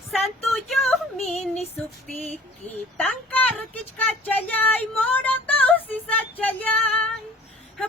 Santuyuqmi nisuptiki tancarquichkachallay moradosis achallay.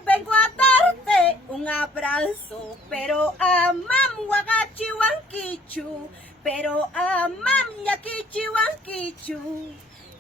Vengo a darte un abrazo, pero amam wagachiwankichu, pero amam yakichiwankichu.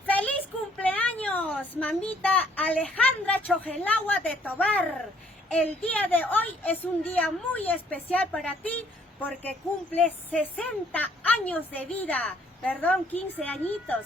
¡Feliz cumpleaños, mamita Alejandra Chojelagua de Tovar! El día de hoy es un día muy especial para ti porque cumples 60 años de vida. Perdón, 15 añitos.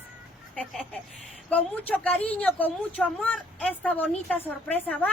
Con mucho cariño, con mucho amor, esta bonita sorpresa va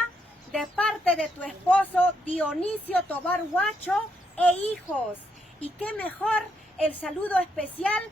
de parte de tu esposo Dionisio Tovar Huacho e hijos. Y qué mejor el saludo especial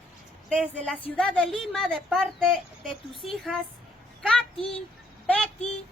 desde la ciudad de Lima de parte de tus hijas Katy, Betty,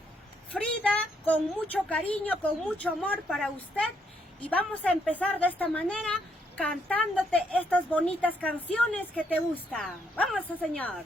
Frida, con mucho cariño, con mucho amor para usted. Y vamos a empezar de esta manera cantándote estas bonitas canciones que te gustan. ¡Vamos, señor!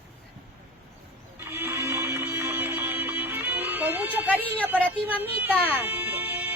Con mucho cariño para ti, mamita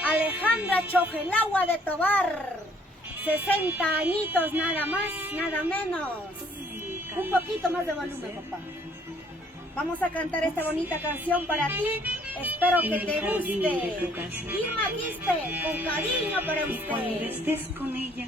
Alejandra Chojelagua de Tovar. 60 añitos nada más, nada menos. Un poquito más de volumen, papá. Vamos a cantar esta bonita canción para ti. Espero que te guste. Irma Guiste, con cariño para usted. Cuando estés con ella,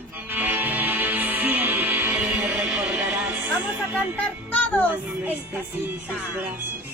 siempre me recordarás. Vamos a cantar todos Cuando en estés en sus casita. brazos,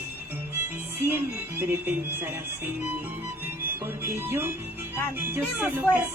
siempre pensarás en mí. Porque yo sé Cantemos lo que fuerte.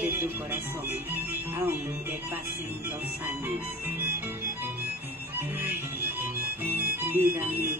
siente tu corazón, aunque pasen los años. Ay, vida mía.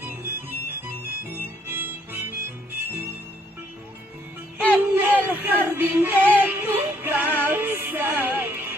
En el jardín de tu casa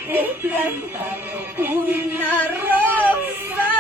he plantado una rosa,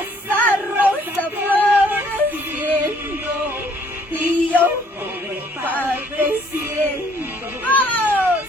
esa rosa floreciendo y yo pobre padeciendo. ¡Vamos!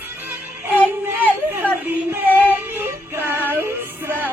En el jardín de mi casa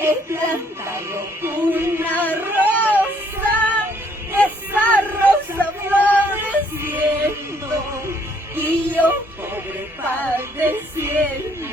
he plantado una rosa, esa rosa floreciendo y yo pobre padeciendo.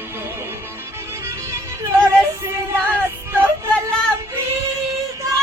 Florecerás toda la vida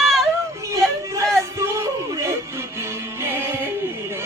mientras dure tu dinero.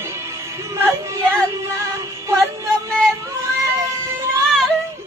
Mañana cuando me muera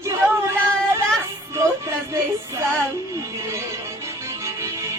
llorarás gotas de sangre.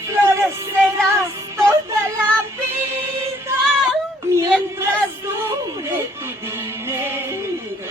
Florecerás toda la vida mientras dure tu dinero.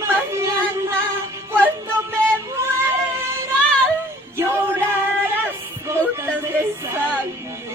Mañana cuando me muera llorarás gotas de sangre.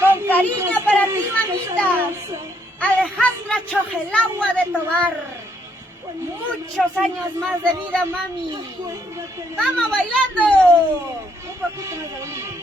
Con cariño para ti, mamita Alejandra Chojelagua de Tovar. Muchos años más de vida, mami. ¡Vamos bailando! Un poquito más de volumen.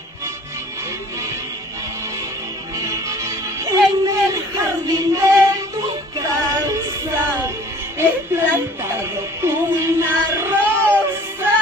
En el jardín de tu casa he plantado una rosa,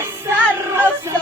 esa rosa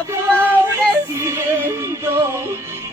floreciendo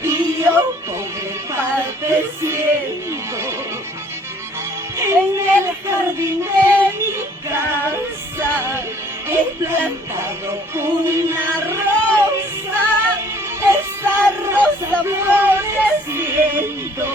y yo pobre padeciendo. En el jardín de mi casa he plantado una rosa, esa rosa floreciendo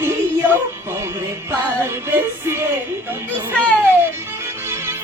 y yo pobre padeciendo. Dice,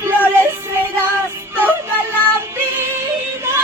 florecerás toda la vida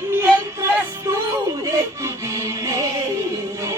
mientras dure tu dinero.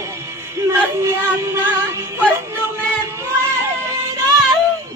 Mañana cuando me muera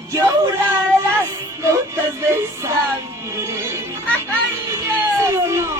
llorarás gotas de sangre. ¿Sí o no?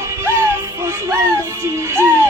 Osvaldo Chinchilla,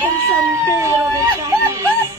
por San Pedro de Cañas.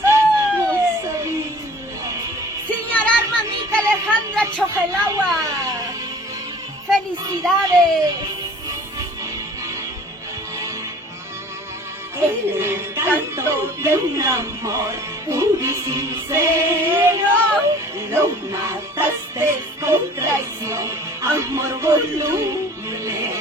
No sabía. Señorar, mamita Alejandra Chojelagua. ¡Felicidades! El encanto de un amor puro y sincero lo mataste con traición, amor voluble.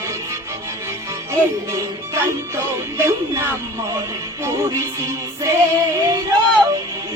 El encanto de un amor puro y sincero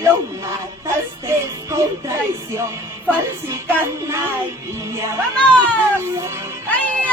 lo mataste con traición, falsa y canalla. ¡Vamos! ¡Ay!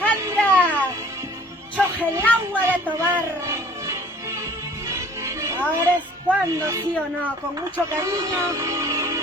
Alejandra Chojelagua de Tobar. Ahora es cuando, sí o no, con mucho cariño,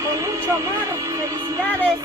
con mucho amor, felicidades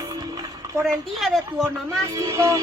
por el día de tu onomástico,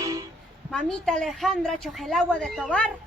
mamita Alejandra Chojelagua de Tobar,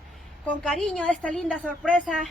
con cariño esta linda sorpresa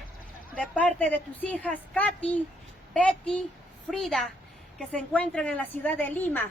de parte de tus hijas Katy, Betty, Frida, que se encuentran en la ciudad de Lima.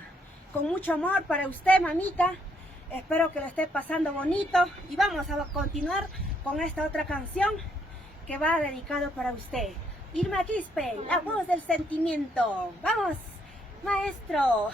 Con mucho amor para usted, mamita, espero que lo esté pasando bonito y vamos a continuar con esta otra canción que va dedicado para usted. Irma Quispe, la voz del sentimiento. Vamos, maestro.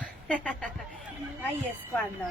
Ahí es cuando.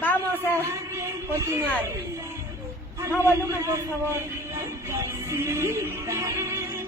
Vamos a continuar. Más volumen, por favor.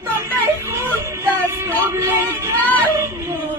Donde juntas doblegamos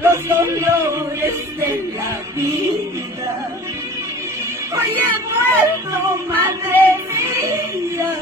los dolores de la vida. Hoy he vuelto, madre mía,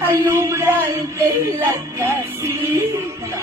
al umbral de la casita,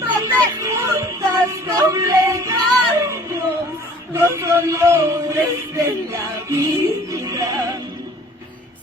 donde juntas doblegamos los dolores de la vida.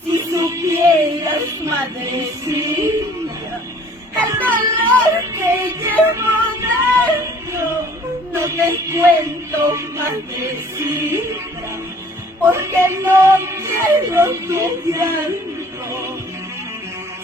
Si supieras, madrecita, el dolor que llevo dentro, no te cuento, madrecita, porque no quiero tu llanto.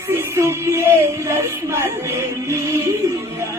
Si supieras, madre mía,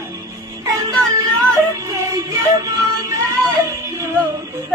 el dolor que llevo dentro,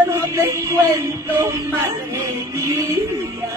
no te cuento, madre mía,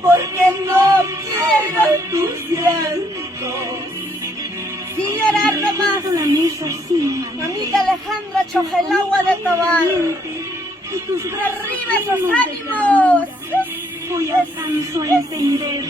porque no quiero tus llantos. Sin llorar nomás, la mesa así, mamita Alejandra Chojelagua de Tobar. y tus ¡Arriba esos ánimos! Hoy alcanzo a entender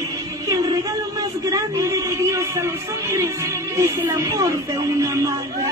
que el regalo más grande de Dios a los hombres es el amor de una madre.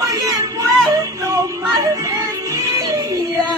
Hoy he vuelto, madre mía,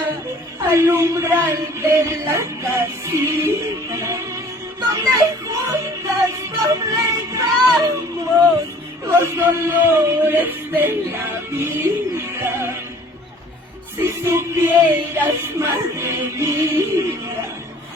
al umbral de la casita, donde juntas doblegamos los dolores de la vida. Si supieras, madre mía,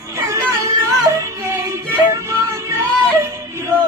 el dolor que llevo dentro,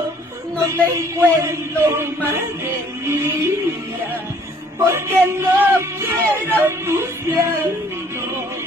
no te cuento, madre mía, porque no quiero tus llantos.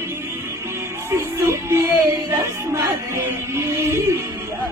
Si supieras, madre mía,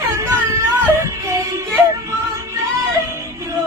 el dolor que llevo dentro,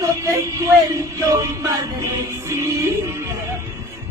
no te cuento, madrecita,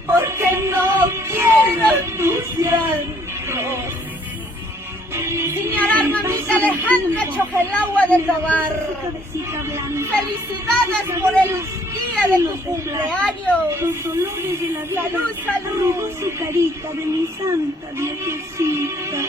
porque no quiero tus llantos. Señora mamita Alejandra Chojelagua de Tobar, Cabecita blanca, felicidades por el día de tu cumpleaños. los dolores de la vida, Salud, salud. arrugó su carita de mi santa viejecita.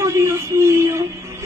Oh Dios mío,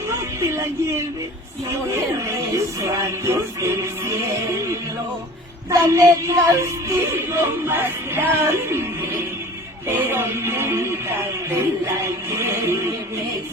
no te la lleves. Yo le rezo a Dios del cielo, dame castigo más grande, pero nunca te la lleves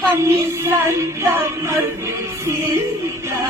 a mi santa madrecita.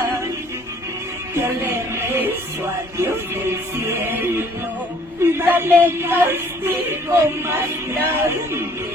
Yo le rezo a Dios del cielo, dale castigo más grande,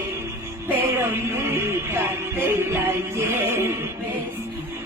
pero nunca te la lleves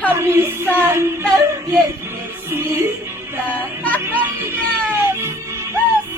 a mi santa viejecita.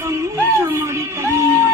Con mucho amor y cariño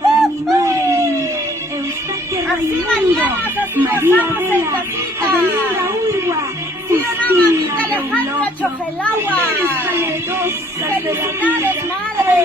para mi madre linda, Eustaquia Así Raimundo, bailamos, así María gozamos en Vela, casita. Adelina Ulva, Sí, una mamita Justina Alejandra Reuloso, Chojelagua. mujeres valerosas de la ¡Felicidades, vida. madre!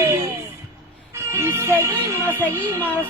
Y seguimos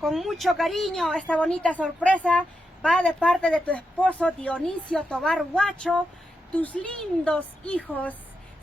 con mucho cariño. Esta bonita sorpresa va de parte de tu esposo Dionisio Tobar Huacho, tus lindos hijos.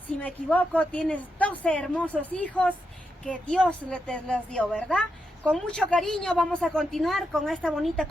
Si me equivoco, tienes 12 hermosos hijos que Dios te los dio, ¿verdad? Con mucho cariño vamos a continuar con esta bonita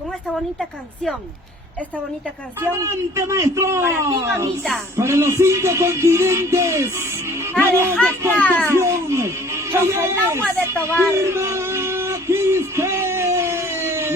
canción. Esta bonita canción ¡Adelante, maestros! para ti, mamita. Para los 5 continentes. Alejandra Chojelagua de Tobar. Irma Quispe.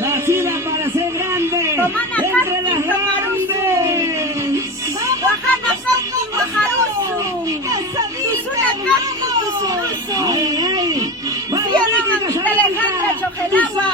Nacida para ser grande. Tomana Entre las Carti, Tomarusu. grandes. Oaxaca, Soki, Guajarusu. Tuzuna, Carti, Tuzurusu. ¡Ay, ay! Sí, ¡Vamos, mamita Alejandra Chojelagua.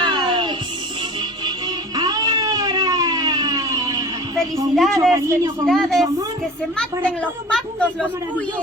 Felicidades, felicidades, que se maten los patos, los cuyes.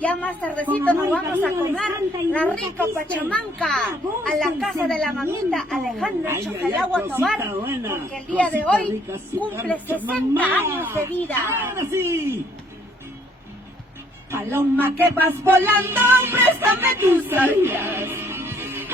Ya más tardecito nos vamos a comer la rica pachamanca a la casa de la mamita Alejandra Chojelagua Tobar, porque el día de hoy cumple 60 años de vida. Paloma que vas volando, préstame tus alas.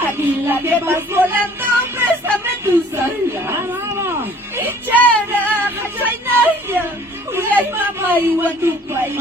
Águila que vas volando, préstame tus alas. Ichara, hachainaya, uyay mama iwatupay.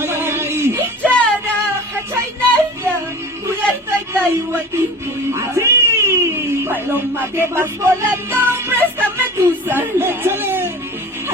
Ichara, hachainaya, uyay taita iwatupay. ¡Así! Paloma que vas volando, préstame tus alas.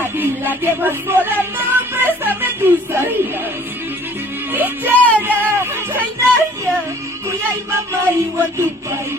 Águila que vas volando, préstame tus alas. Ichara, hachainaya, uyay mama iwatupay.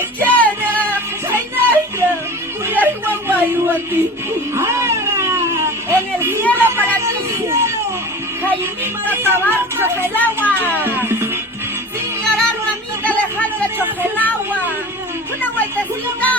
Ichara, hachainaya, uyay mama iwatupay. En el cielo para ti, Jaimito Tobar Chojelagua. Sin llorar, mamita Alejandra Chojelagua. Una vueltecita.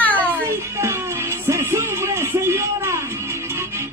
Se sufre, se llora,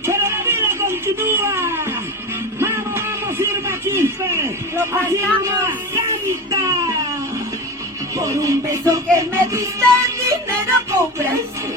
pero la vida continúa. Vamos, Irma Quispe. Lo Así cantamos. canta. Por un beso que me diste, dinero compraste.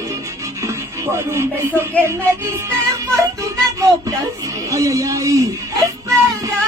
Por un beso que me diste, fortuna compraste. Ay, ay, ay. Espera,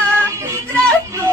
ingrato,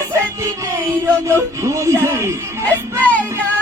ese dinero no ¿Cómo dura. dice? Espera,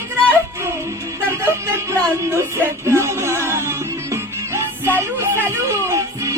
ingrato, tarde o temprano se acaba. Salud, salud,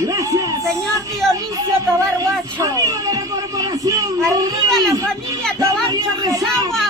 Gracias. señor Dionisio Tobar Guacho. Amigo de la corporación. Arriba la familia Tobar Chojelagua.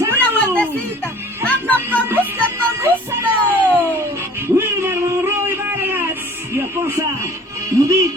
Una vueltecita. Vamos con gusto, con gusto. Wilmer Monroy Vargas, mi esposa Judith,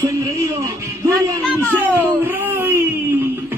su engreído William Michelle Monroy.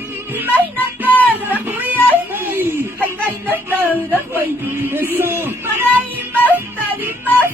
Imagínate, la cuya. Ay, ay, la cuya. Eso. Para inventar y más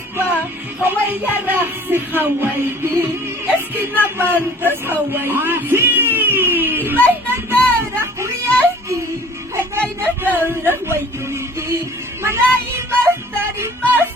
como ella race Hawaii. Esquina mantas Hawaii. Así. Imagínate, la cuya. Ay, la cuya. Para inventar y más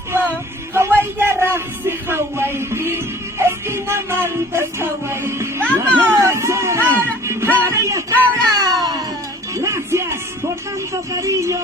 Hawaii race Hawaii. Esquina mantas Hawaii. ¡Vamos! ¡Ahora, ahora y ahora! Gracias por tanto cariño.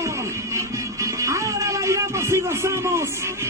Ahora bailamos y gozamos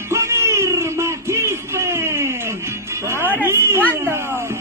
con Irma Quispe. Ahora es cuando.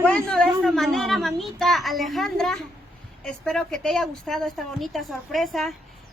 Bueno, de esta manera, mamita Alejandra, espero que te haya gustado esta bonita sorpresa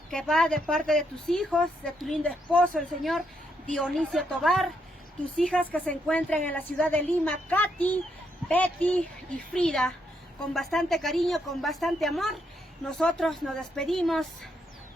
que va de parte de tus hijos, de tu lindo esposo, el señor Dionisio Tobar, tus hijas que se encuentran en la ciudad de Lima, Katy, Betty y Frida. Con bastante cariño, con bastante amor, nosotros nos despedimos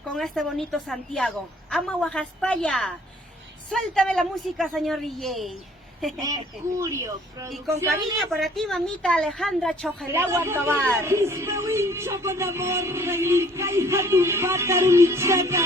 con este bonito Santiago. Ama Oaxaspaya. Suéltame la música, señor DJ. Mercurio, Y con cariño para ti, mamita Alejandra Chojelagua Tobar. Quispehuincho con amor, Reilicaija tu pátaruichata.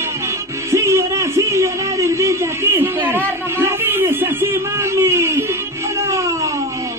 Sin llorar, Irmita Quispe. Sin llorar nomás. La vida es así, mami. ¡Oh, no!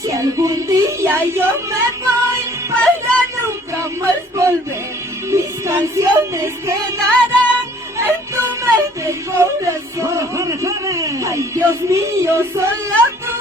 Si algún día yo me voy para nunca más volver, mis canciones quedarán en tu mente y corazón. ¡Corre, corre! Ay, Dios mío, solo tú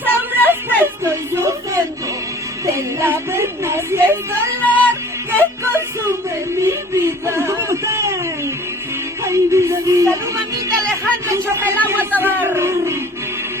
sabrás que estoy sufriendo de la pena y el dolor que consume mi vida. ¿Cómo usted? Ay, vida, vida. Salud, mamita Alejandra Chojelagua Tobar.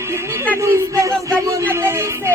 Irmita Quispe con cariño te dice: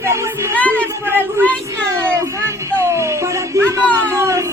felicidades por el sueño, Alejandro. Para ti, ¡vamos!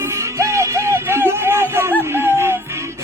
Jonathan,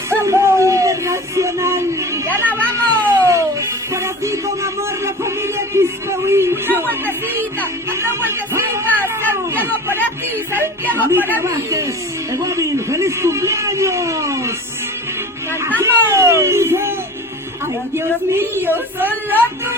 Surbo Internacional. ¡Ya la vamos! Para ti, con amor, la familia Quispehuincho. Una vueltecita, otra vueltecita. Santiago para ti, Santiago Mamita para Vázquez, ti. el móvil, ¡feliz cumpleaños! ¡Cantamos! Ay, Dios mío, solo tú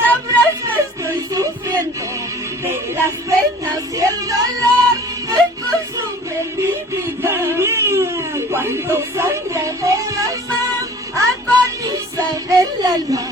sabrás que estoy sufriendo de las penas y el dolor que consume mi vida. Cuando sangre del alma agoniza el alma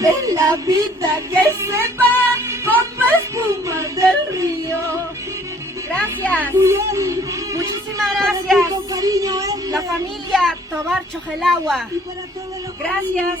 de la vida que se va como espuma del río. Gracias. la familia Tobar Chojelagua. Gracias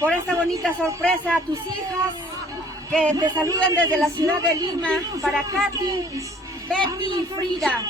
por esta bonita sorpresa a tus hijas que te saludan desde la ciudad de Lima, para Katy, Betty y Frida.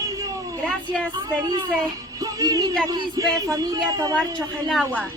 Gracias, te dice Irmita Quispe, familia Tobar Chojelagua.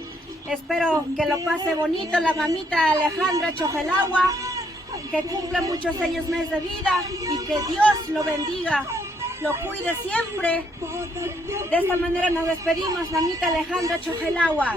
Espero que lo pase bonito la mamita Alejandra Chojelagua, que cumpla muchos años más de vida y que Dios lo bendiga, lo cuide siempre. De esta manera nos despedimos, mamita Alejandra Chojelagua.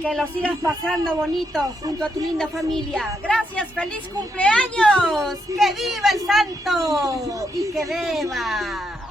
Que lo sigas pasando bonito junto a tu linda familia. Gracias, feliz cumpleaños. ¡Que viva el santo! ¡Y que beba!